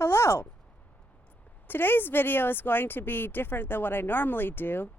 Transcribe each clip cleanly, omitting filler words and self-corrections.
Hello. Today's video is going to be different than what I normally do.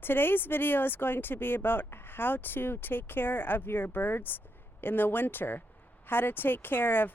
Today's video is going to be about how to take care of your birds in the winter. How to take care of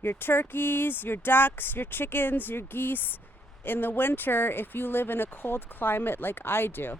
your turkeys, your ducks, your chickens, your geese in the winter if you live in a cold climate like I do.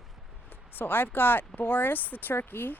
So I've got Boris the turkey,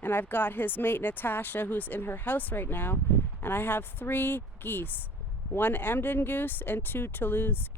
and I've got his mate Natasha, who's in her house right now, and I have 3 geese. 1 Emden goose and 2 Toulouse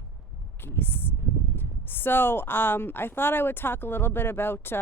geese. So I thought I would talk a little bit about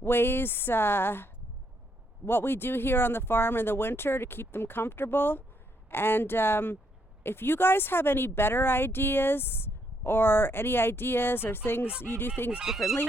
ways, what we do here on the farm in the winter to keep them comfortable. And if you guys have any better ideas or any ideas or things, you do things differently,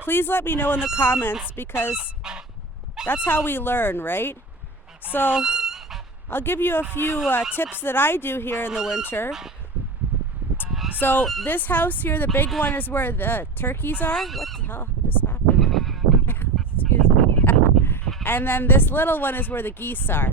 please let me know in the comments, because that's how we learn, right? So I'll give you a few tips that I do here in the winter. So this house here, the big one, is where the turkeys are. What the hell just happened? Excuse me. And then this little one is where the geese are.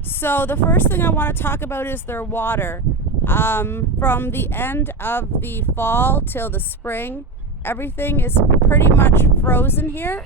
So the first thing I want to talk about is their water. From the end of the fall till the spring, everything is pretty much frozen here.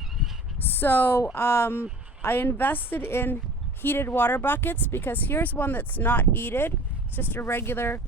So I invested in heated water buckets, because here's one that's not heated. It's just a regular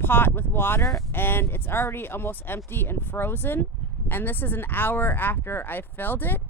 pot with water, and it's already almost empty and frozen, and this is an hour after I filled it.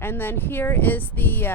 And then here is the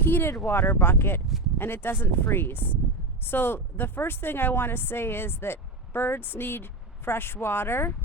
heated water bucket, and it doesn't freeze. So the first thing I want to say is that birds need fresh water.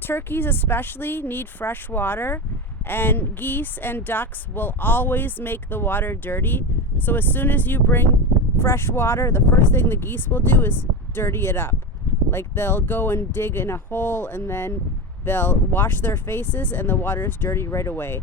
Turkeys especially need fresh water, and geese and ducks will always make the water dirty. So as soon as you bring fresh water, the first thing the geese will do is dirty it up. Like, they'll go and dig in a hole, and then they'll wash their faces, and the water is dirty right away.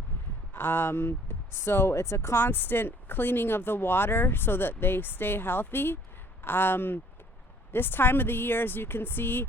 So it's a constant cleaning of the water so that they stay healthy. This time of the year, as you can see,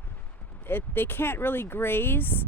they can't really graze.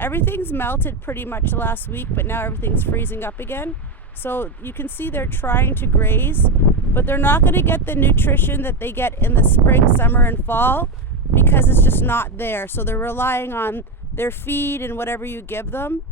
Everything's melted pretty much last week, but now everything's freezing up again. So you can see they're trying to graze, but they're not going to get the nutrition that they get in the spring, summer, and fall, because it's just not there. So they're relying on their feed and whatever you give them.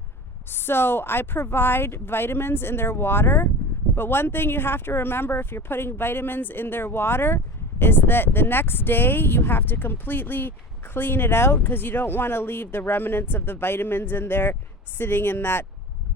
So I provide vitamins in their water. But one thing you have to remember if you're putting vitamins in their water is that the next day you have to completely clean it out, because you don't want to leave the remnants of the vitamins in there sitting in that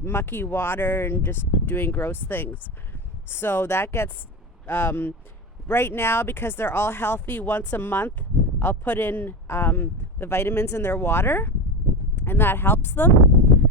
mucky water and just doing gross things. So that gets right now, because they're all healthy, once a month I'll put in the vitamins in their water, and that helps them.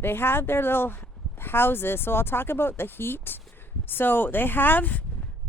They have their little houses, so I'll talk about the heat. So they have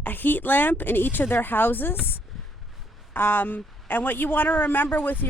a heat lamp in each of their houses. And what you want to remember with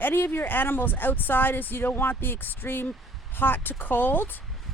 any of your animals outside is you don't want the extreme hot to cold.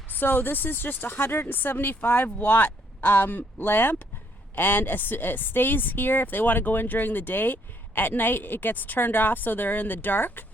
So this is just a 175 watt lamp, and it stays here if they want to go in during the day. At night it gets turned off, so they're in the dark.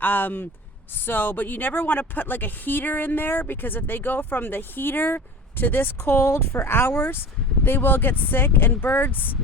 But you never want to put like a heater in there, because if they go from the heater to this cold for hours, they will get sick, and birds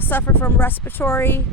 suffer from respiratory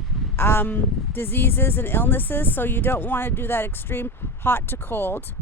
diseases and illnesses. So you don't want to do that extreme hot to cold.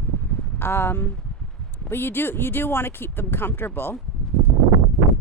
But you do want to keep them comfortable.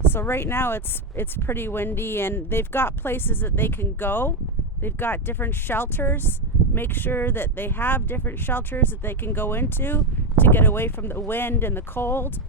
So right now it's pretty windy, and they've got places that they can go. They've got different shelters. Make sure that they have different shelters that they can go into to get away from the wind and the cold.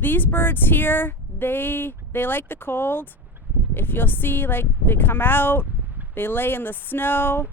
These birds here, they like the cold. If you'll see, like, they come out, they lay in the snow,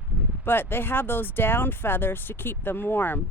but they have those down feathers to keep them warm.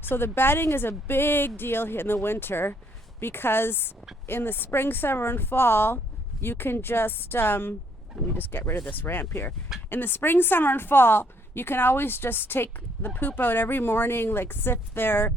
So the bedding is a big deal in the winter, because in the spring, summer, and fall, you can just, let me just get rid of this ramp here. In the spring, summer, and fall, you can always just take the poop out every morning, like sift their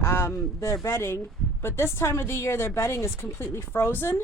bedding. But this time of the year, their bedding is completely frozen.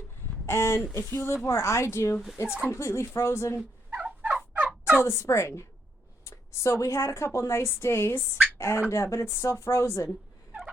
And if you live where I do, it's completely frozen till the spring. So we had a couple nice days, and but it's still frozen.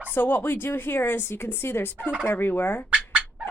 So what we do here is, you can see there's poop everywhere,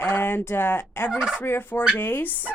And every 3 or 4 days,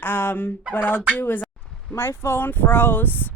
what I'll do is my phone froze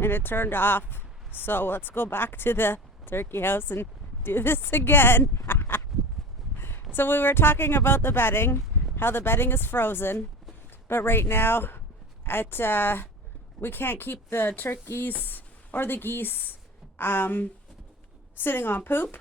and it turned off. So let's go back to the turkey house and do this again. So we were talking about the bedding, how the bedding is frozen, but right now we can't keep the turkeys or the geese sitting on poop.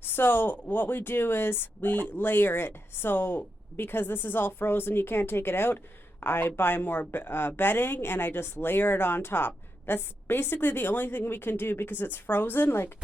So what we do is we layer it. So because this is all frozen, you can't take it out, I buy more bedding and I just layer it on top. That's basically the only thing we can do because it's frozen, like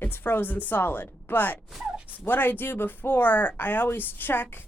it's frozen solid. But what I do before, I always check.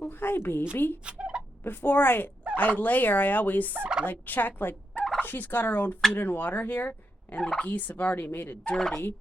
Oh, hi, baby. Before I layer, I always like check, like she's got her own food and water here, and the geese have already made it dirty.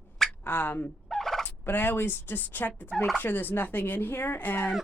But I always just check to make sure there's nothing in here. And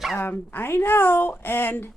I know. And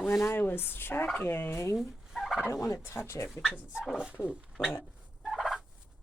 when I was checking, I don't want to touch it because it's full of poop. But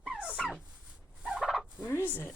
let's see. Where is it?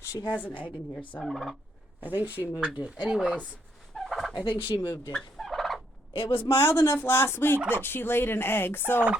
She has an egg in here somewhere. I think she moved it. Anyways, I think she moved it. It was mild enough last week that she laid an egg. So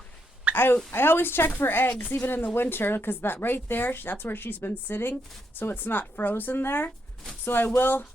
I always check for eggs even in the winter because that right there, that's where she's been sitting. So it's not frozen there. So I will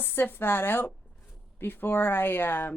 sift that out before I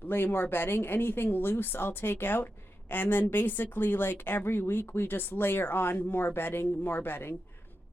lay more bedding. Anything loose I'll take out. And then basically like every week we just layer on more bedding.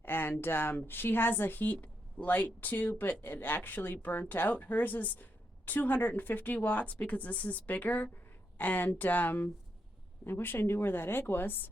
And she has a heat light too, but it actually burnt out. Hers is 250 watts because this is bigger. And I wish I knew where that egg was.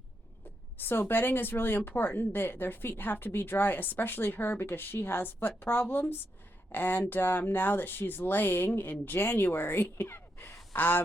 So bedding is really important. Their feet have to be dry, especially her because she has foot problems. And now that she's laying in January,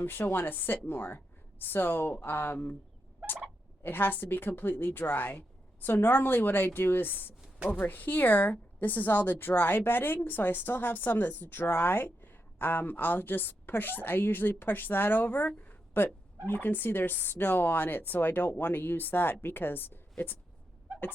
she'll want to sit more. So it has to be completely dry. So normally what I do is over here, this is all the dry bedding. So I still have some that's dry. I'll just I usually push that over, but you can see there's snow on it. So I don't want to use that because it's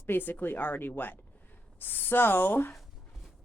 basically already wet. So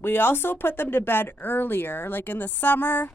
we also put them to bed earlier. Like in the summer,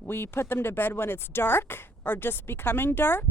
we put them to bed when it's dark or just becoming dark.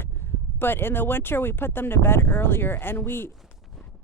But in the winter, we put them to bed earlier, and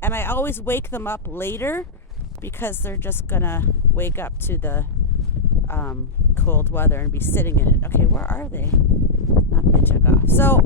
I always wake them up later because they're just gonna wake up to the cold weather and be sitting in it. Okay, where are they? Oh, they took off. So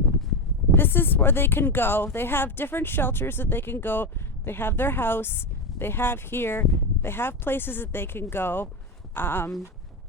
this is where they can go. They have different shelters that they can go. They have their house. They have here. They have places that they can go.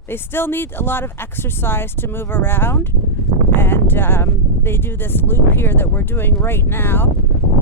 They still need a lot of exercise to move around, and they do this loop here that we're doing right now,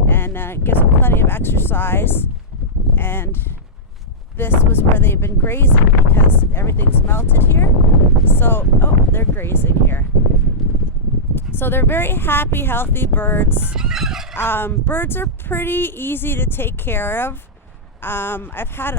and gives them plenty of exercise. And this was where they've been grazing because everything's melted here. So, oh, they're grazing here. So they're very happy, healthy birds. Birds are pretty easy to take care of. I've had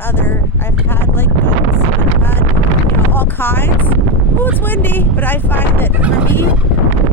like goats, I've had, all kinds. Ooh, it's windy, but I find that for me,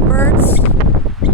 birds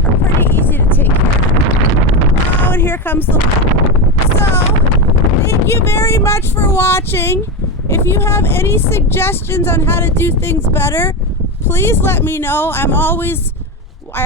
are pretty easy to take care of. Oh, and here comes the one. So, thank you very much for watching. If you have any suggestions on how to do things better, please let me know. I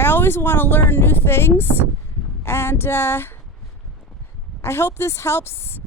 always want to learn new things, and I hope this helps.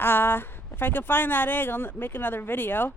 If I can find that egg, I'll make another video.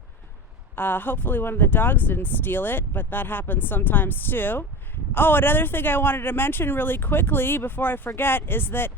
Hopefully one of the dogs didn't steal it, but that happens sometimes too. Oh, another thing I wanted to mention really quickly before I forget is that,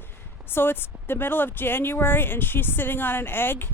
so it's the middle of January and she's sitting on an egg.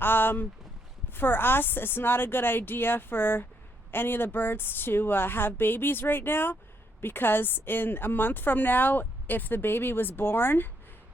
For us, it's not a good idea for any of the birds to have babies right now, because in a month from now, if the baby was born,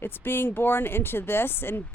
it's being born into this, and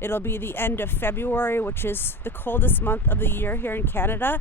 it'll be the end of February, which is the coldest month of the year here in Canada.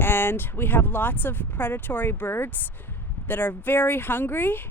And we have lots of predatory birds that are very hungry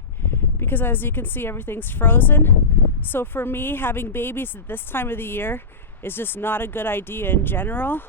because, as you can see, everything's frozen. So for me, having babies at this time of the year is just not a good idea in general,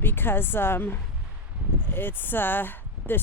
because there's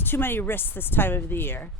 too many risks this time of the year.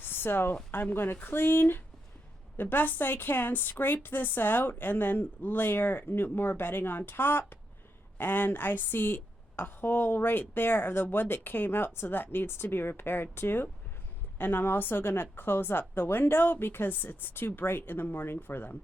So I'm going to clean the best I can, scrape this out and then layer more bedding on top. And I see a hole right there of the wood that came out, so that needs to be repaired too. And I'm also going to close up the window because it's too bright in the morning for them.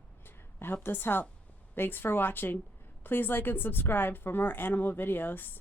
I hope this helped. Thanks for watching. Please like and subscribe for more animal videos.